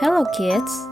Hello kids!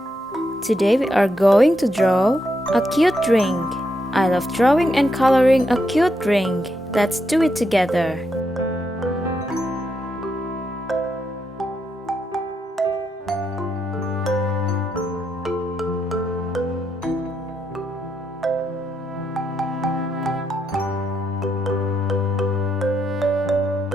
Today we are going to draw a cute ring. I love drawing and coloring a cute ring. Let's do it together.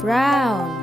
Brown,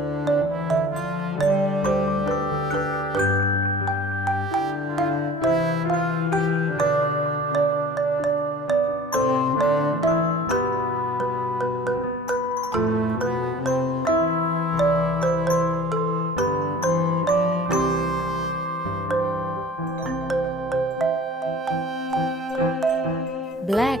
black,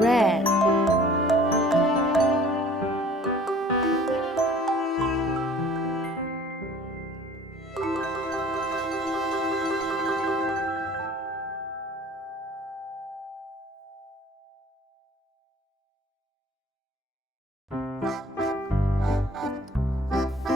red,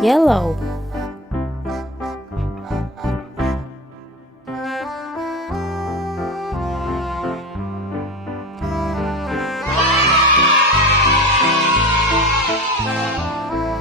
yellow,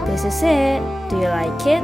this is it. Do you like it?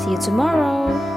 See you tomorrow.